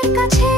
মনের কাছে।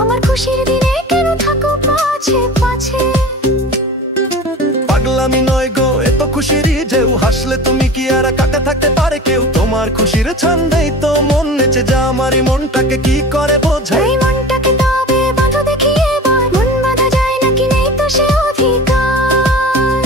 আমার খুশির দিনে কেন থাকো পাছে পাছে। পাগলামি নয় গো, এত খুশিরই ঢেউ। হাসলে তুমি কি আর কাকে থাকতে পারে কেউ? তোমার খুশির ছন্দেই তো মন নেচে যা। আমারই মনটাকে কি করে বোঝাই? এই মনটাকে তবে বাঁধো দেখি এবার। মন বাঁধা যায় নাকি নেই তো সে অধিকার।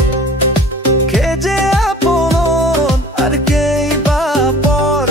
কে যে আপন আর কেই বা পর,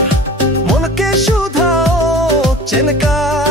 মনকে শুধাও চেনে কার?